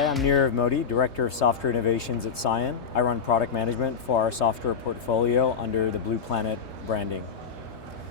Hi, I'm Nirav Modi, Director of Software Innovations at Cyan. I run product management for our software portfolio under the Blue Planet branding.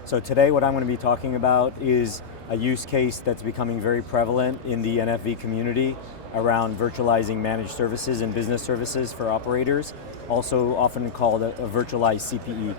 So today what I'm going to be talking about is a use case that's becoming very prevalent in the NFV community around virtualizing managed services and business services for operators, also often called a virtualized CPE.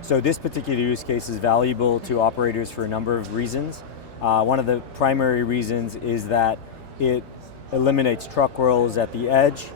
So this particular use case is valuable to operators for a number of reasons. One of the primary reasons is that it eliminates truck rolls at the edge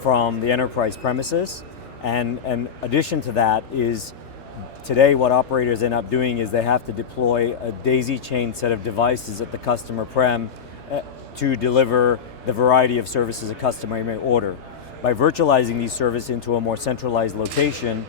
from the enterprise premises. And in addition to that is today what operators end up doing is they have to deploy a daisy chain set of devices at the customer prem to deliver the variety of services a customer may order. By virtualizing these services into a more centralized location,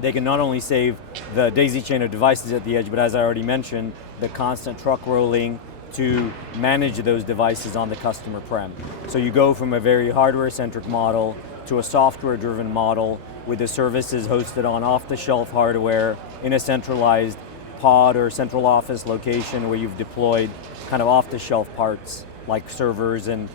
they can not only save the daisy chain of devices at the edge, but as I already mentioned, the constant truck rolling to manage those devices on the customer prem. So you go from a very hardware-centric model to a software-driven model with the services hosted on off-the-shelf hardware in a centralized pod or central office location where you've deployed kind of off-the-shelf parts like servers and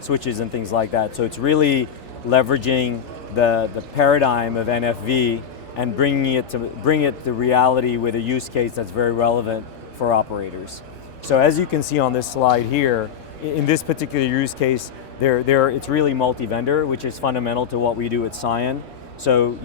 switches and things like that. So it's really leveraging the paradigm of NFV and bringing it to reality with a use case that's very relevant for operators. So as you can see on this slide here, in this particular use case, it's really multi-vendor, which is fundamental to what we do at Cyan. So,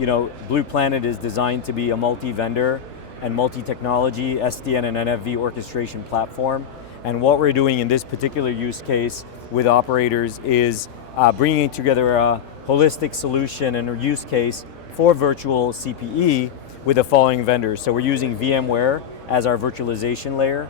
Blue Planet is designed to be a multi-vendor and multi-technology SDN and NFV orchestration platform. And what we're doing in this particular use case with operators is bringing together a holistic solution and a use case for virtual CPE with the following vendors. So we're using VMware as our virtualization layer.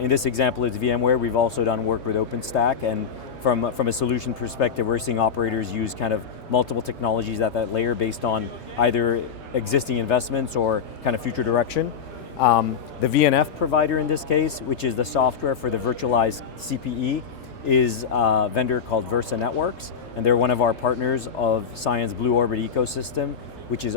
In this example, it's VMware. We've also done work with OpenStack, and from a solution perspective, we're seeing operators use kind of multiple technologies at that layer based on either existing investments or kind of future direction. The VNF provider in this case, which is the software for the virtualized CPE, is a vendor called Versa Networks, and they're one of our partners of Cyan's Blue Orbit ecosystem, which is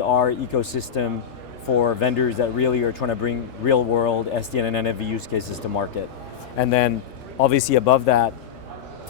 our ecosystem for vendors that really are trying to bring real world SDN and NFV use cases to market. And then obviously above that,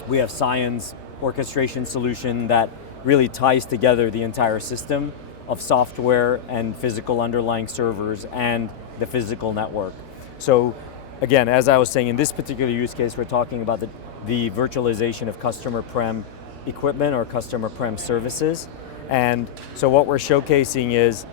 we have Cyan's orchestration solution that really ties together the entire system of software and physical underlying servers and the physical network. So again, as I was saying, in this particular use case, we're talking about the virtualization of customer prem equipment or customer prem services. And so what we're showcasing is,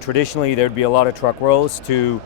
traditionally there'd be a lot of truck rolls to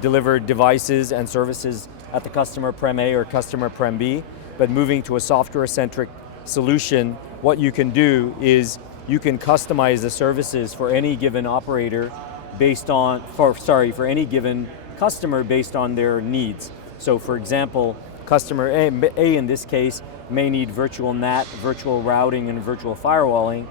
deliver devices and services at the customer prem A or customer prem B, but moving to a software-centric solution, what you can do is you can customize the services for any given operator for any given customer based on their needs. So for example, customer A in this case may need virtual NAT, virtual routing, and virtual firewalling,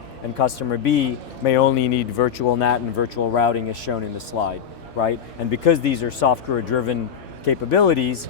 and customer B may only need virtual NAT and virtual routing as shown in the slide, right? And because these are software-driven capabilities,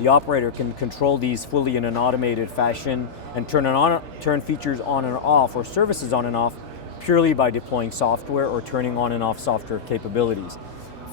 the operator can control these fully in an automated fashion and turn features on and off or services on and off purely by deploying software or turning on and off software capabilities.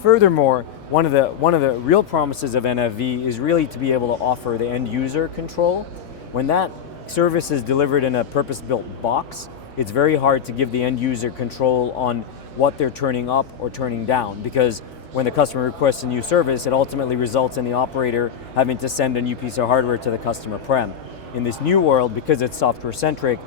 Furthermore, one of the real promises of NFV is really to be able to offer the end user control. When that service is delivered in a purpose-built box, it's very hard to give the end user control on what they're turning up or turning down, because when the customer requests a new service, it ultimately results in the operator having to send a new piece of hardware to the customer prem. In this new world, because it's software-centric,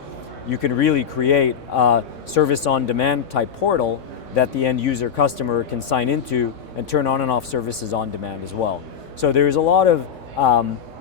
you can really create a service-on-demand type portal that the end user customer can sign into and turn on and off services on demand as well. So there's a lot of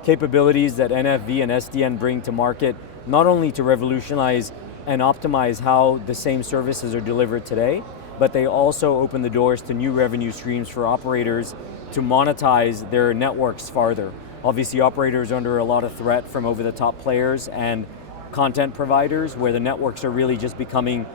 capabilities that NFV and SDN bring to market, not only to revolutionize and optimize how the same services are delivered today, but they also open the doors to new revenue streams for operators to monetize their networks farther. Obviously, operators are under a lot of threat from over-the-top players and content providers, where the networks are really just becoming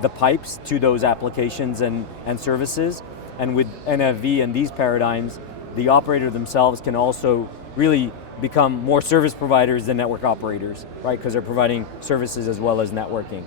the pipes to those applications and services. And with NFV and these paradigms, the operator themselves can also really become more service providers than network operators, right? Because they're providing services as well as networking.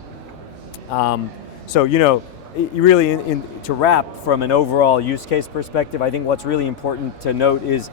To wrap from an overall use case perspective, I think what's really important to note is,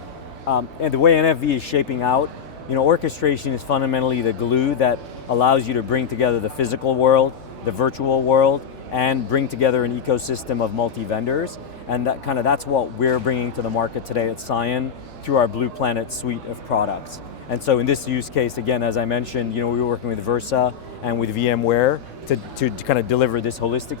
and the way NFV is shaping out orchestration is fundamentally the glue that allows you to bring together the physical world, the virtual world, and bring together an ecosystem of multi-vendors. And that's what we're bringing to the market today at Cyan through our Blue Planet suite of products. And so in this use case, again, as I mentioned, we were working with Versa and with VMware to kind of deliver this holistic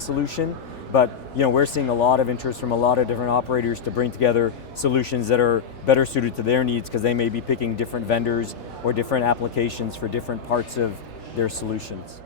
solution. But we're seeing a lot of interest from a lot of different operators to bring together solutions that are better suited to their needs, because they may be picking different vendors or different applications for different parts of their solutions.